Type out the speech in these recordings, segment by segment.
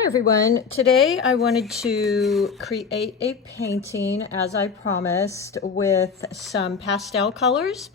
Hi everyone. Today I wanted to create a painting, as I promised, with some pastel colors.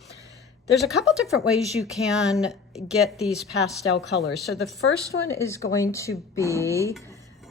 There's a couple different ways you can get these pastel colors. So the first one is going to be,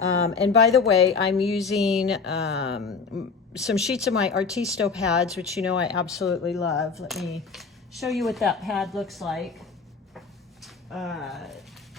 and by the way, I'm using some sheets of my Artisto pads, which you know I absolutely love. Let me show you what that pad looks like.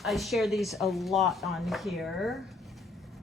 I share these a lot on here,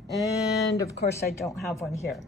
and of course I don't have one here.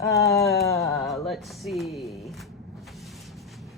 Let's see.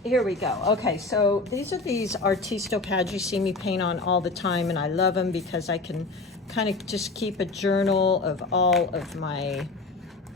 Here we go. Okay, so these are these Artisto pads you see me paint on all the time, and I love them because I can kind of just keep a journal of all of my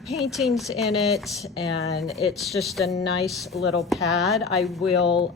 paintings in it, and it's just a nice little pad. I will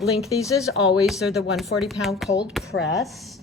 link these as always. They're the 140-pound cold press,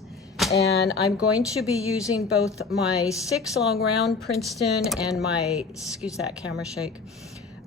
and I'm going to be using both my 6 long round Princeton and my, excuse that camera shake,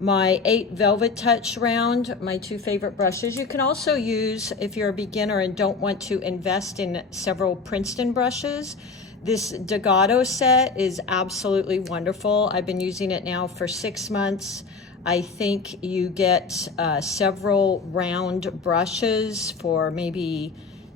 my 8 Velvet Touch round, my 2 favorite brushes. You can also use, if you're a beginner and don't want to invest in several Princeton brushes, this Degato set is absolutely wonderful. I've been using it now for 6 months. I think you get several round brushes for maybe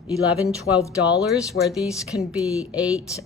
$11, $12, where these can be $8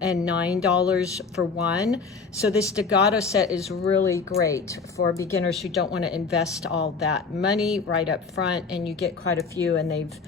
and $9 for one. So this Degato set is really great for beginners who don't want to invest all that money right up front, and you get quite a few, and they've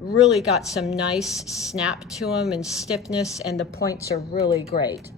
really got some nice snap to them and stiffness, and the points are really great.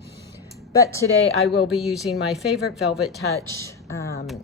But today I will be using my favorite Velvet Touch,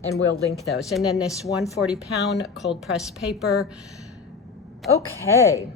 and we'll link those. And then this 140-pound cold press paper. Okay,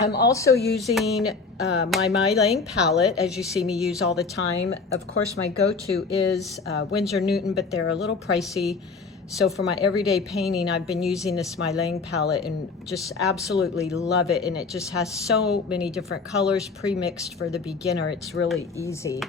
I'm also using my MeiLang palette, as you see me use all the time. Of course, my go-to is Winsor Newton, but they're a little pricey. So for my everyday painting, I've been using this MeiLang palette and just absolutely love it. And it just has so many different colors pre-mixed for the beginner. It's really easy.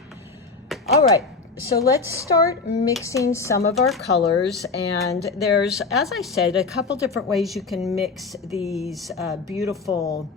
All right, so let's start mixing some of our colors. And there's, as I said, a couple different ways you can mix these beautiful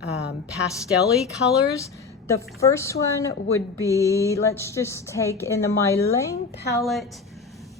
pastel-y colors. The first one would be, let's just take in the MeiLang palette.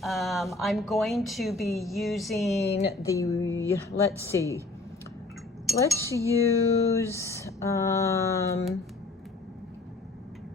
I'm going to be using the, let's see, let's use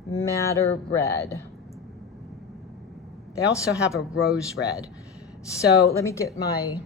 Madder Red. They also have a rose red. So let me get my,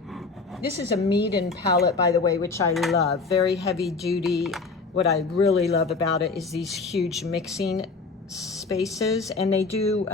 this is a Meeden palette, by the way, which I love. Very heavy duty. What I really love about it is these huge mixing spaces, and they do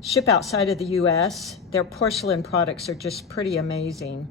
ship outside of the US. Their porcelain products are just pretty amazing.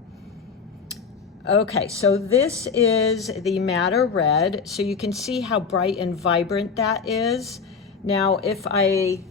Okay, so this is the Madder Red. So you can see how bright and vibrant that is. Now, if I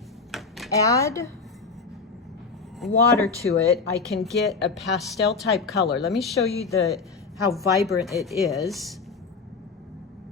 add water to it, I can get a pastel type color. Let me show you how vibrant it is,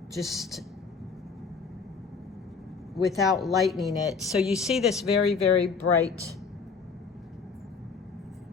just without lightening it. So you see this very, very bright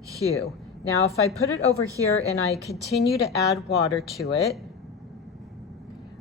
hue. Now, if I put it over here and I continue to add water to it,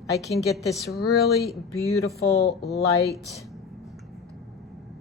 I can get this really beautiful light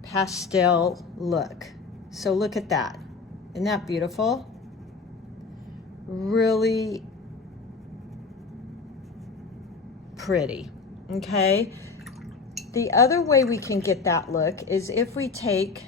pastel look. So look at that. Isn't that beautiful? Really pretty. Okay. The other way we can get that look is if we take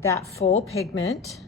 that full pigment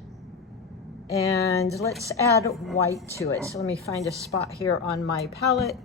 and let's add white to it. So let me find a spot here on my palette.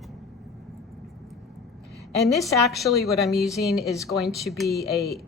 And this actually, what I'm using is going to be a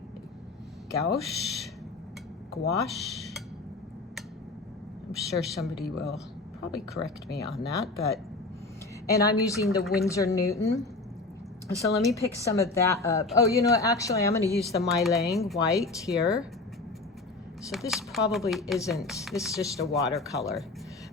gouache. I'm sure somebody will probably correct me on that, but, and I'm using the Winsor Newton. So let me pick some of that up. Oh, you know, actually I'm gonna use the MeiLang white here. So this probably isn't, this is just a watercolor.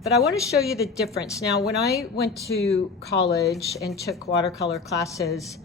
But I want to show you the difference. Now, when I went to college and took watercolor classes,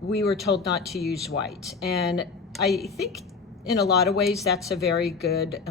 we were told not to use white. And I think in a lot of ways that's a very good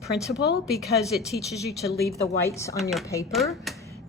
principle, because it teaches you to leave the whites on your paper.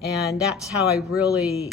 And that's how I really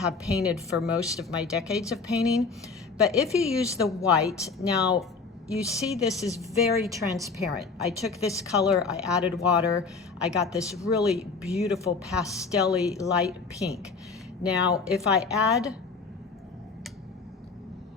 have painted for most of my decades of painting. But if you use the white, now you see this is very transparent. I took this color, I added water, I got this really beautiful pastel-y light pink. Now, if I add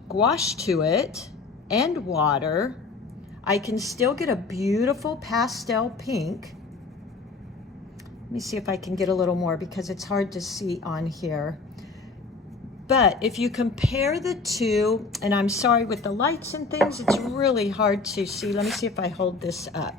gouache to it and water, I can still get a beautiful pastel pink. Let me see if I can get a little more because it's hard to see on here. But if you compare the two, and I'm sorry with the lights and things, it's really hard to see. Let me see if I hold this up.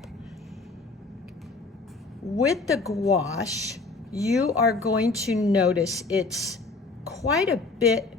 With the gouache, you are going to notice it's quite a bit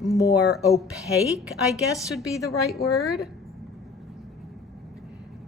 more opaque, I guess would be the right word.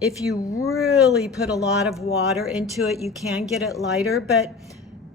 If you really put a lot of water into it, you can get it lighter, but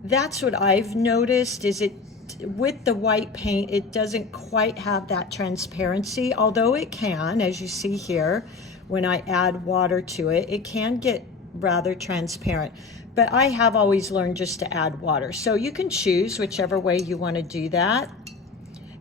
that's what I've noticed is it, with the white paint, it doesn't quite have that transparency, although it can, as you see here, when I add water to it, it can get rather transparent. But I have always learned just to add water. So you can choose whichever way you want to do that.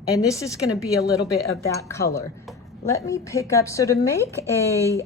And this is going to be a little bit of that color. Let me pick up, so to make a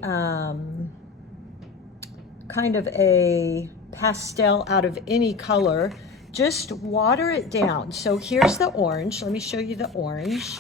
kind of a pastel out of any color, just water it down. So here's the orange. Let me show you the orange.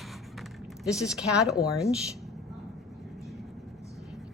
This is cad orange.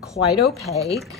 Quite opaque.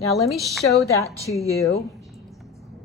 Now let me show that to you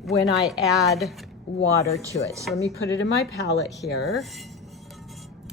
when I add water to it. So let me put it in my palette here.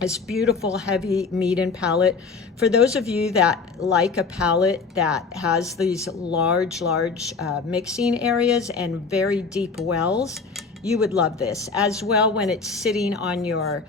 This beautiful heavy Meeden palette. For those of you that like a palette that has these large mixing areas and very deep wells, you would love this. As well, when it's sitting on your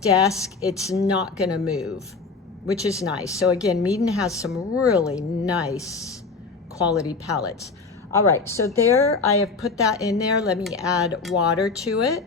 desk, it's not gonna move, which is nice. So again, Meeden has some really nice quality palettes. All right, so there, I have put that in there. Let me add water to it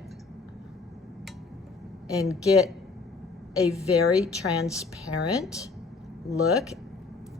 and get a very transparent look.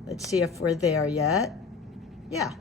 Let's see if we're there yet. Yeah,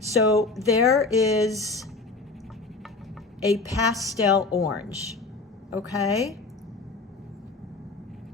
so there is a pastel orange, okay?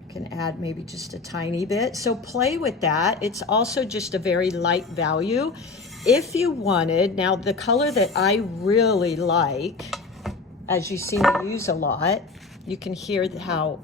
You can add maybe just a tiny bit. So play with that. It's also just a very light value. If you wanted, now the color that I really like, as you see me use a lot, you can hear how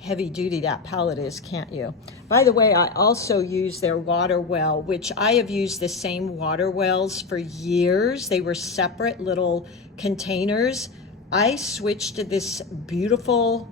heavy duty that palette is, can't you? By the way, I also use their water well, which I have used the same water wells for years. They were separate little containers. I switched to this beautiful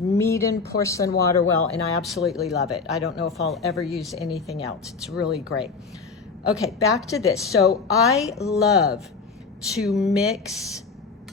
Meeden porcelain water well, and I absolutely love it. I don't know if I'll ever use anything else. It's really great. Okay, back to this. So I love to mix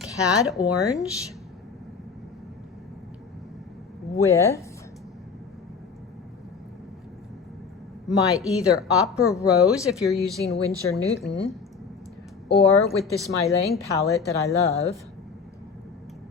cad orange with my either Opera Rose, if you're using Winsor Newton, or with this MeiLang palette that I love,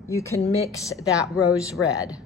you can mix that rose red.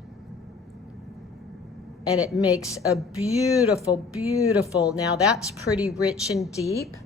And it makes a beautiful, beautiful, now that's pretty rich and deep.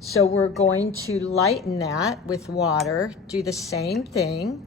So we're going to lighten that with water, do the same thing.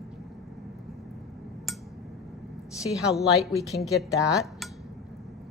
See how light we can get that.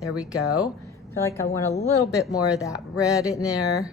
There we go. I feel like I want a little bit more of that red in there.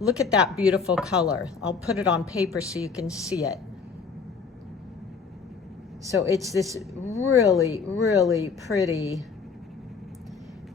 Look at that beautiful color. I'll put it on paper so you can see it. So it's this really, really pretty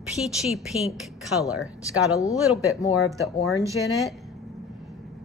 peachy pink color. It's got a little bit more of the orange in it.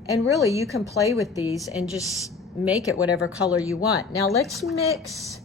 And really you can play with these and just make it whatever color you want. Now let's mix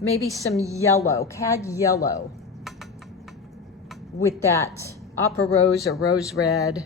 maybe some yellow, cad yellow, with that Opera Rose or Rose Red.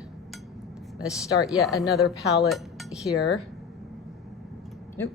Let's start yet another palette here. Nope.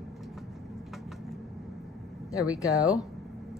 There we go.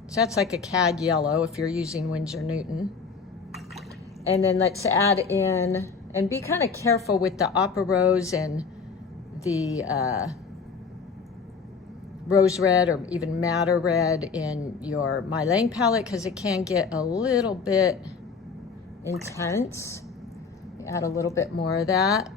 So that's like a cad yellow if you're using Winsor Newton. And then let's add in, and be kind of careful with the Opera Rose and the Rose Red or even Madder Red in your MeiLang palette, because it can get a little bit intense. Add a little bit more of that.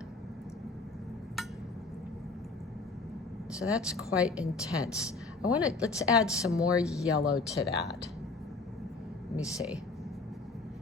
So that's quite intense. Let's add some more yellow to that. Let me see.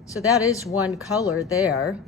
So that is one color there.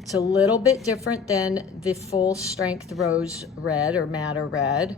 It's a little bit different than the full strength rose red or madder red.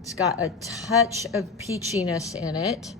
It's got a touch of peachiness in it,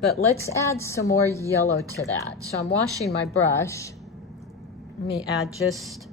but let's add some more yellow to that. So I'm washing my brush. Let me add just,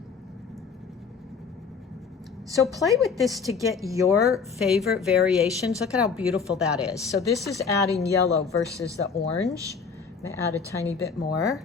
so play with this to get your favorite variations. Look at how beautiful that is. So this is adding yellow versus the orange. I'm gonna add a tiny bit more.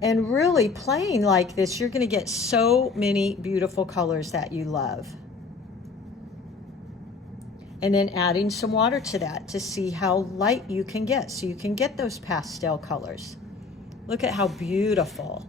And really playing like this, you're gonna get so many beautiful colors that you love. And then adding some water to that to see how light you can get. So you can get those pastel colors. Look at how beautiful.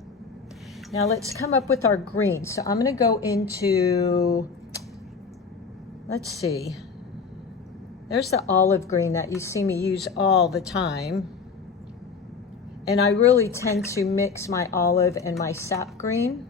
Now let's come up with our green. So I'm gonna go into, let's see. There's the olive green that you see me use all the time. And I really tend to mix my olive and my sap green.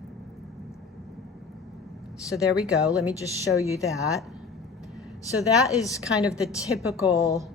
So there we go. Let me just show you that. So that is kind of the typical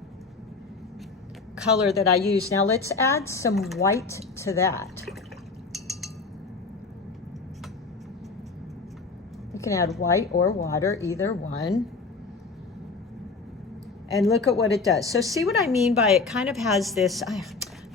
color that I use. Now let's add some white to that. You can add white or water, either one. And look at what it does. So see what I mean by it kind of has this, I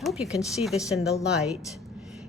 hope you can see this in the light.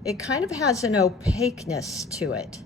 It kind of has an opaqueness to it,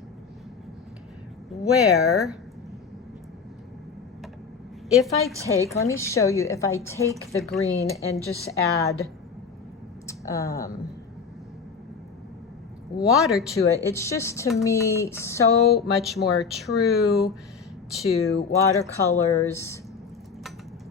where if I take, let me show you, if I take the green and just add water to it, it's just, to me, so much more true to watercolors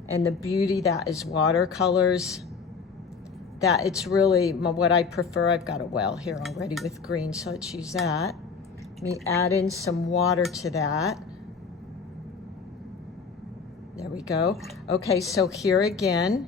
and the beauty that is watercolors, that it's really what I prefer. I've got a well here already with green, so let's use that. Let me add in some water to that. There we go. Okay, so here again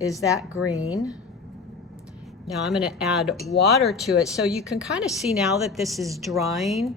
is that green. Now I'm going to add water to it, so you can kind of see now that this is drying.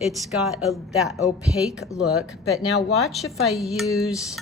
It's got that opaque look, but now watch if I use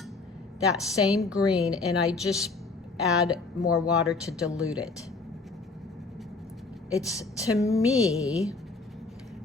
that same green and I just add more water to dilute it. It's, to me,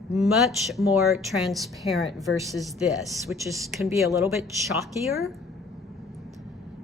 much more transparent versus this, which can be a little bit chalkier.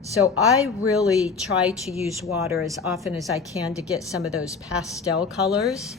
So I really try to use water as often as I can to get some of those pastel colors.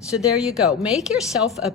So there you go. Make yourself a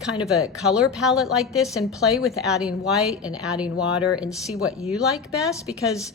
kind of a color palette like this and play with adding white and adding water and see what you like best, because,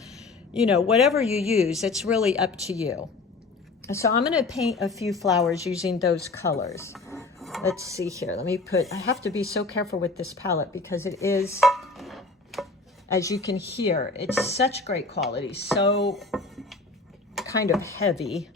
you know, whatever you use, it's really up to you. So I'm going to paint a few flowers using those colors. Let's see here. Let me I have to be so careful with this palette because it is, as you can hear, it's such great quality, so kind of heavy.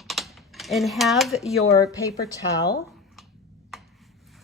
And have your paper towel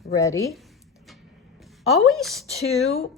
ready. Always too,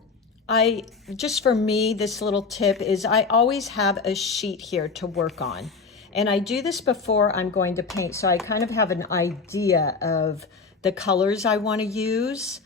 just for me, this little tip is I always have a sheet here to work on. And I do this before I'm going to paint, so I kind of have an idea of the colors I want to use.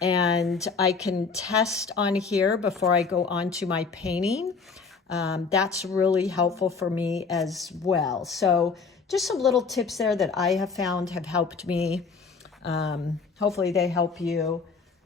And I can test on here before I go on to my painting. That's really helpful for me as well. So just some little tips there that I have found have helped me. Hopefully they help you.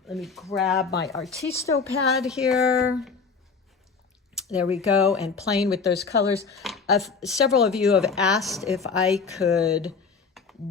Let me grab my Artisto pad here. There we go, and playing with those colors. Several of you have asked if I could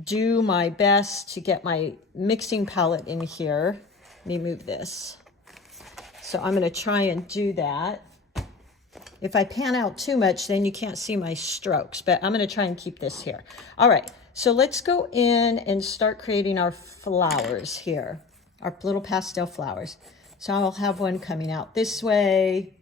do my best to get my mixing palette in here. Let me move this. So I'm going to try and do that. If I pan out too much, then you can't see my strokes, but I'm going to try and keep this here. All right, so let's go in and start creating our flowers here, our little pastel flowers. So I'll have one coming out this way,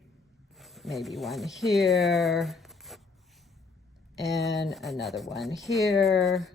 maybe one here, and another one here,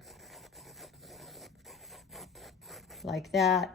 like that.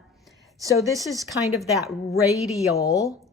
So this is kind of that radial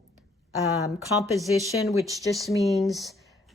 composition, which just means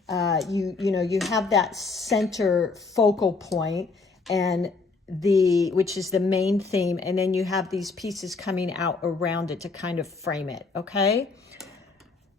you have that center focal point, and which is the main theme, and then you have these pieces coming out around it to kind of frame it, okay?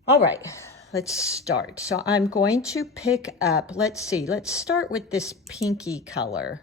All right, let's start. So I'm going to pick up, let's see, let's start with this pinky color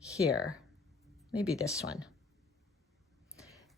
here, maybe this one.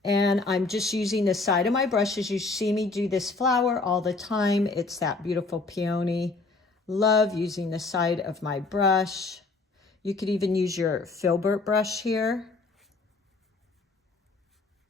And I'm just using the side of my brush. As you see me do this flower all the time, it's that beautiful peony. Love using the side of my brush. You could even use your filbert brush here,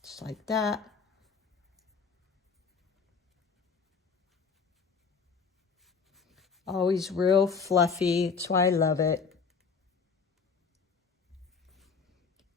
just like that. Always real fluffy, that's why I love it.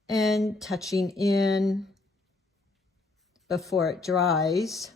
And touching in before it dries,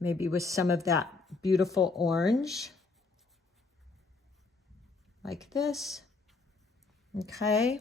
maybe with some of that beautiful orange, like this. Okay,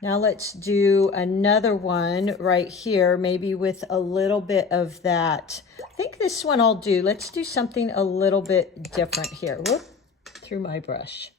now let's do another one right here, maybe with a little bit of that. I think this one I'll do. Let's do something a little bit different here. Whoop, through my brush.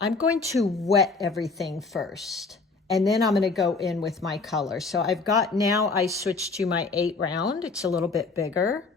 I'm going to wet everything first, and then I'm going to go in with my color. So I've got, now I switched to my 8 round. It's a little bit bigger.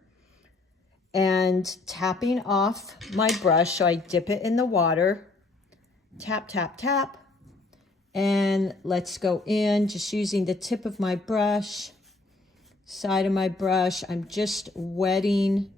And tapping off my brush, so I dip it in the water. Tap, tap, tap. And let's go in, just using the tip of my brush, side of my brush. I'm just wetting,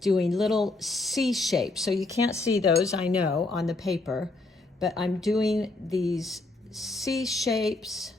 doing little C shapes. So you can't see those, I know, on the paper, but I'm doing these C shapes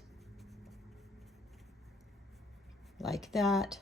like that.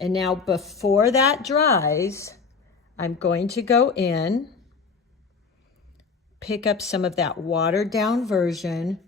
And now before that dries, I'm going to go in, pick up some of that watered down version,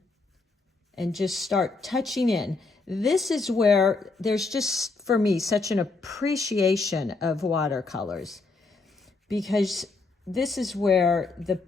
and just start touching in. This is where there's just, for me, such an appreciation of watercolors, because this is where the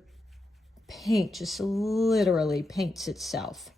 paint just literally paints itself.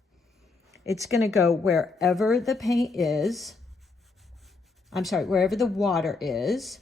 It's going to go wherever the paint is. I'm sorry, wherever the water is.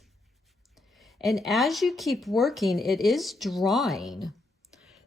And as you keep working, it is drying.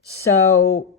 So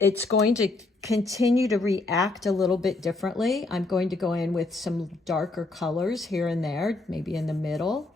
it's going to continue to react a little bit differently. I'm going to go in with some darker colors here and there, maybe in the middle.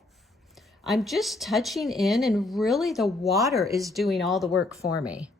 I'm just touching in, and really the water is doing all the work for me.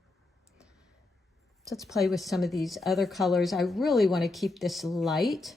Let's play with some of these other colors. I really want to keep this light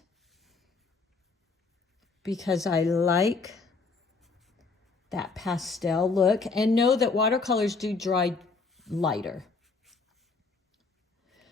because I like that pastel look, and know that watercolors do dry lighter.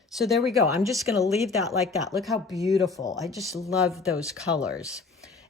So there we go. I'm just going to leave that like that. Look how beautiful. I just love those colors.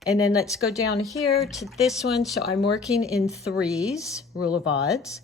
And then let's go down here to this one. So I'm working in 3s, rule of odds,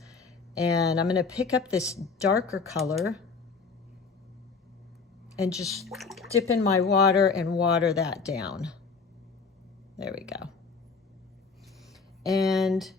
and I'm going to pick up this darker color and just dip in my water and water that down. There we go. And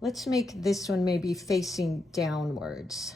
let's make this one maybe facing downwards.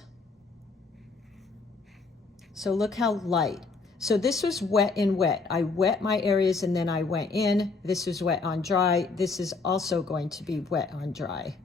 So look how light. So this was wet and wet. I wet my areas and then I went in. This was wet on dry. This is also going to be wet on dry.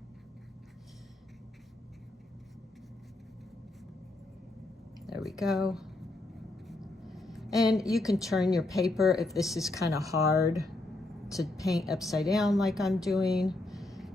There we go. And you can turn your paper if this is kind of hard to paint upside down like I'm doing.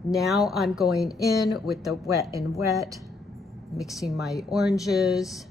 Now I'm going in with the wet and wet, mixing my oranges.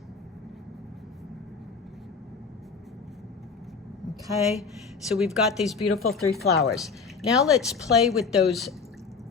Okay, so we've got these beautiful 3 flowers. Now let's play with those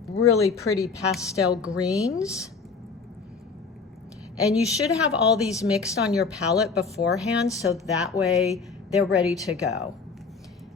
really pretty pastel greens. And you should have all these mixed on your palette beforehand, so that way they're ready to go.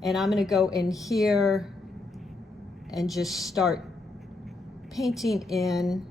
And I'm going to go in here and just start painting in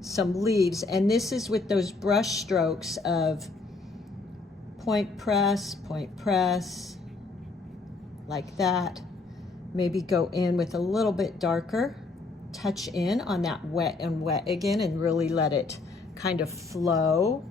some leaves. And this is with those brush strokes of point press, like that. Maybe go in with a little bit darker, touch in on that wet and wet again, and really let it kind of flow.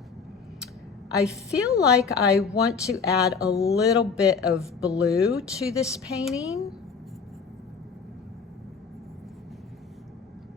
I feel like I want to add a little bit of blue to this painting.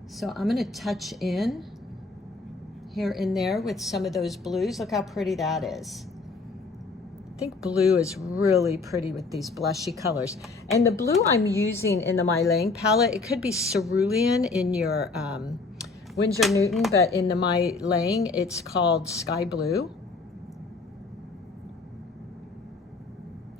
So I'm going to touch in here and there with some of those blues. Look how pretty that is. I think blue is really pretty with these blushy colors. And the blue I'm using in the MeiLang palette, it could be cerulean in your Winsor Newton, but in the MeiLang, it's called Sky Blue.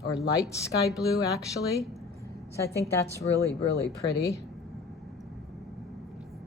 Or light sky blue, actually. So I think that's really, really pretty.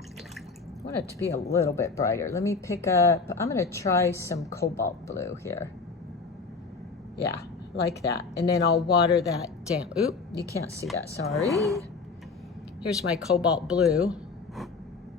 I want it to be a little bit brighter. Let me pick up, I'm gonna try some cobalt blue here. Yeah, like that. And then I'll water that down. Oop, you can't see that, sorry. Here's my cobalt blue.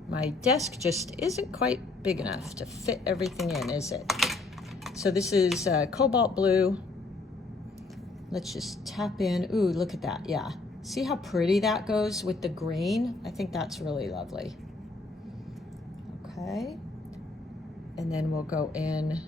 My desk just isn't quite big enough to fit everything in, is it? So this is cobalt blue. Let's just tap in. Ooh, look at that, yeah. See how pretty that goes with the green? I think that's really lovely. Okay, and then we'll go in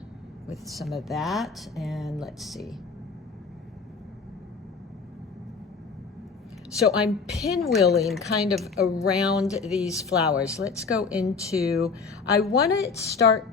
with some of that, and let's see. So I'm pinwheeling kind of around these flowers. Let's go into, I want to start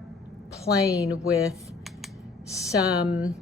playing with some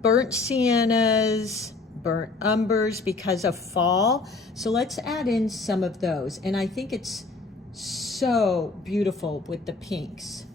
burnt siennas, burnt umbers because of fall. So let's add in some of those. And I think it's so beautiful with the pinks.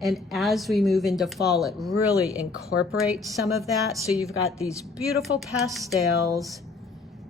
And as we move into fall, it really incorporates some of that. So you've got these beautiful pastels,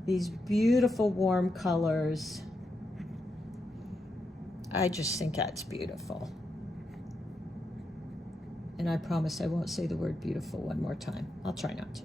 these beautiful warm colors. I just think that's beautiful. And I promise I won't say the word beautiful one more time. I'll try not to.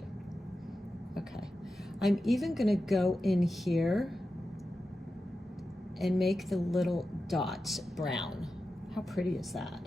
Okay. I'm even gonna go in here and make the little dots brown. How pretty is that?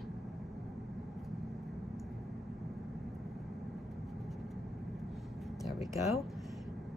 There we go.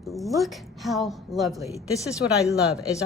Look how lovely. This is what I love as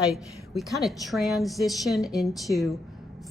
we kind of transition into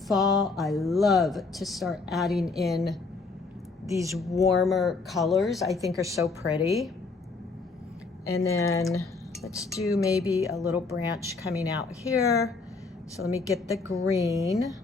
fall. I love to start adding in these warmer colors. I think are so pretty. And then let's do maybe a little branch coming out here. So let me get the green.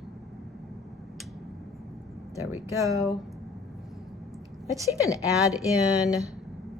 There we go. Let's even add in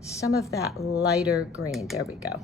some of that lighter green. There we go.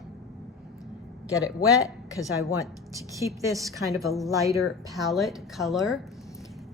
Get it wet because I want to keep this kind of a lighter palette color.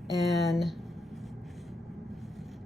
And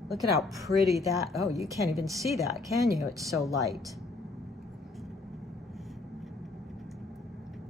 look at how pretty that, oh, you can't even see that, can you? It's so light.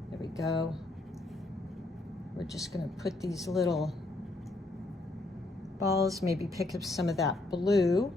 There we go. We're just gonna put these little balls, maybe pick up some of that blue.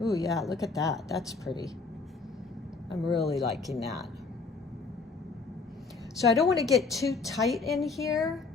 Ooh, yeah, look at that. That's pretty. I'm really liking that. So I don't want to get too tight in here.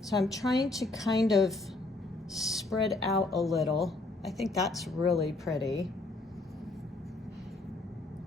So I'm trying to kind of spread out a little. I think that's really pretty.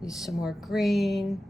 Use some more green.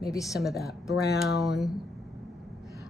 Maybe some of that brown.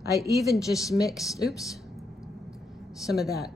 I even just mixed, oops, some of that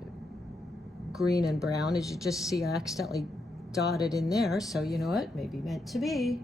green and brown. As you just see, I accidentally dotted in there, so you know what, maybe meant to be.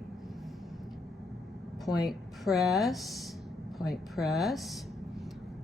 Point press,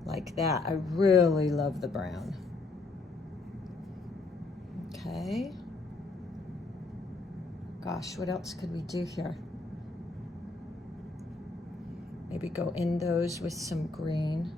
like that. I really love the brown. Okay. Gosh, what else could we do here? Maybe go in those with some green.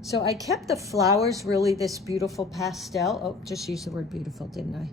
So I kept the flowers really this beautiful pastel. Oh, just used the word beautiful, didn't I?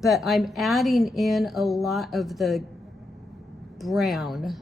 But I'm adding in a lot of the brown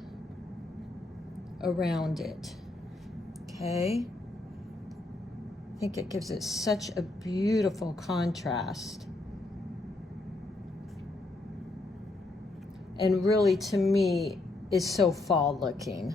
around it. Okay. I think it gives it such a beautiful contrast. And really, to me, is so fall looking.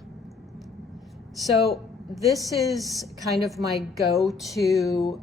So this is kind of my go-to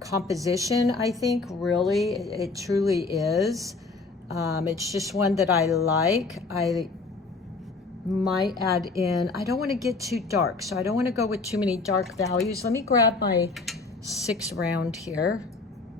composition, I think, really. It truly is. It's just one that I like. I might add in, I don't want to get too dark, so I don't want to go with too many dark values. Let me grab my 6 round here.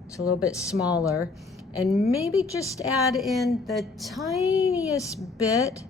It's a little bit smaller. And maybe just add in the tiniest bit.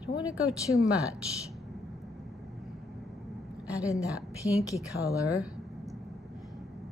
I don't want to go too much. Add in that pinky color.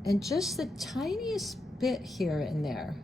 And just the tiniest bit here and there.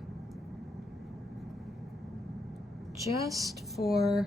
Just for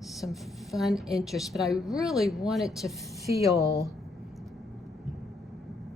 some fun interest, but I really want it to feel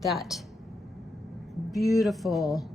that beautiful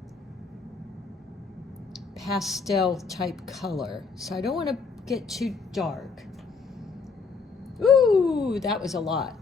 pastel type color. So I don't want to get too dark. Ooh, that was a lot.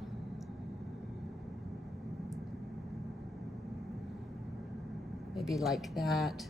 Maybe like that.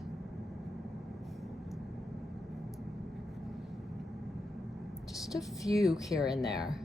Just a few here and there.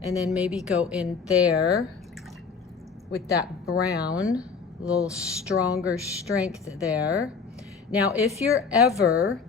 And then maybe go in there with that brown, a little stronger strength there. Now, if you're ever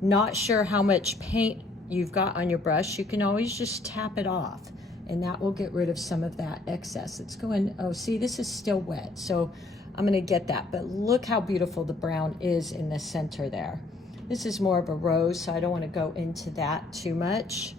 not sure how much paint you've got on your brush, you can always just tap it off, and that will get rid of some of that excess. Let's go in. Oh, see, this is still wet, so I'm gonna get that, but look how beautiful the brown is in the center there. This is more of a rose, so I don't want to go into that too much.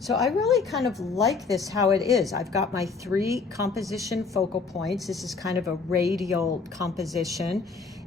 So I really kind of like this how it is. I've got my 3 composition focal points. This is kind of a radial composition,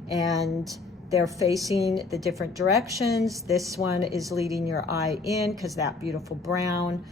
and they're facing the different directions. This one is leading your eye in because that beautiful brown.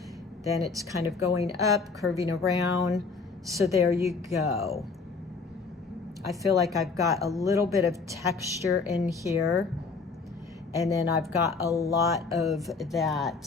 Then it's kind of going up, curving around. So there you go. I feel like I've got a little bit of texture in here. And then I've got a lot of that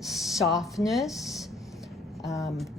softness.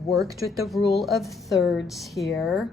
Worked with the rule of thirds here.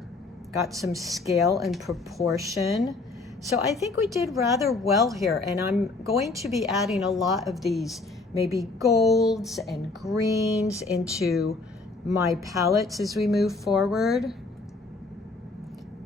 Got some scale and proportion. So I think we did rather well here. And I'm going to be adding a lot of these maybe golds and greens into my palettes as we move forward,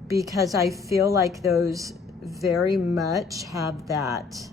because I feel like those very much have that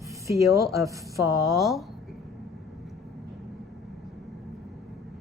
feel of fall.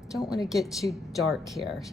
Don't want to get too dark here,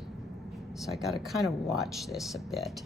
so I got to kind of watch this a bit.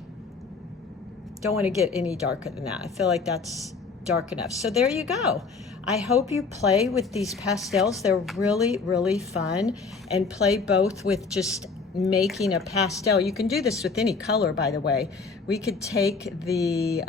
Don't want to get any darker than that. I feel like that's dark enough. So there you go. I hope you play with these pastels. They're really, really fun, and play both with just making a pastel. You can do this with any color, by the way. We could take the,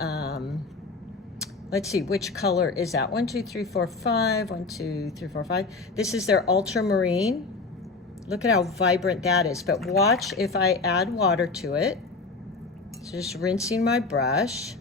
let's see, which color is that? 1, 2, 3, 4, 5. 1, 2, 3, 4, 5. This is their ultramarine. Look at how vibrant that is. But watch if I add water to it. So just rinsing my brush.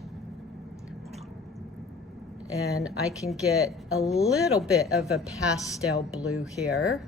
And I can get a little bit of a pastel blue here.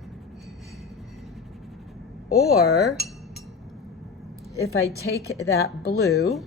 Or if I take that blue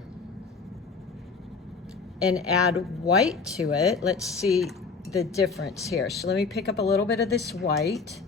and add white to it, let's see the difference here. So let me pick up a little bit of this white.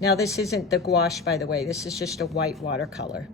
Now this isn't the gouache, by the way. This is just a white watercolor.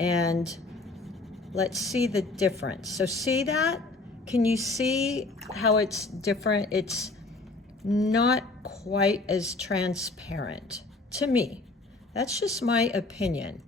And let's see the difference. So see that? Can you see how it's different? It's not quite as transparent to me. That's just my opinion.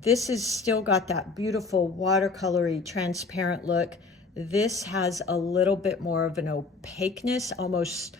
This has still got that beautiful watercolory transparent look. This has a little bit more of an opaqueness, almost.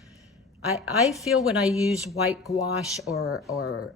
I feel when I use white gouache or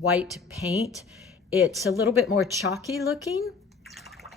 white paint, it's a little bit more chalky looking.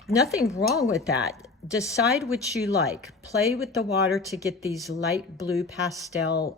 Nothing wrong with that. Decide which you like. Play with the water to get these light blue pastel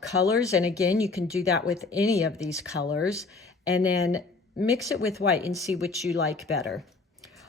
colors. And again, you can do that with any of these colors. And then mix it with white and see which you like better.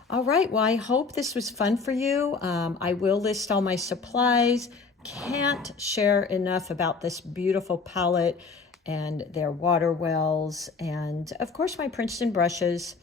All right, well, I hope this was fun for you. I will list all my supplies. Can't share enough about this beautiful palette and their water wells. And of course, my Princeton brushes.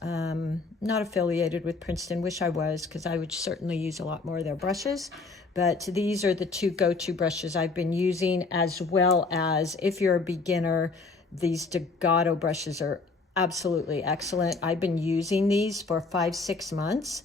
Not affiliated with Princeton, wish I was, because I would certainly use a lot more of their brushes. But these are the 2 go-to brushes I've been using, as well as, if you're a beginner, these Degato brushes are absolutely excellent. I've been using these for 5-6 months,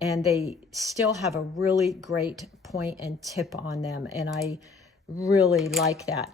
and they still have a really great point and tip on them, and I really like that.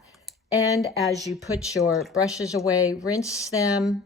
And as you put your brushes away, rinse them,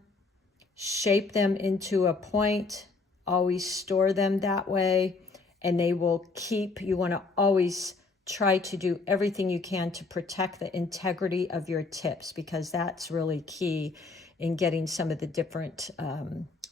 shape them into a point, always store them that way, and they will keep, you want to always try to do everything you can to protect the integrity of your tips, because that's really key in getting some of the different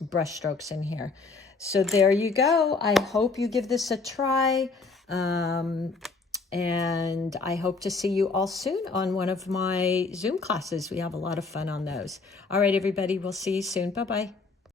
brush strokes in here. So there you go. I hope you give this a try. And I hope to see you all soon on one of my Zoom classes. We have a lot of fun on those. All right, everybody, we'll see you soon. Bye-bye.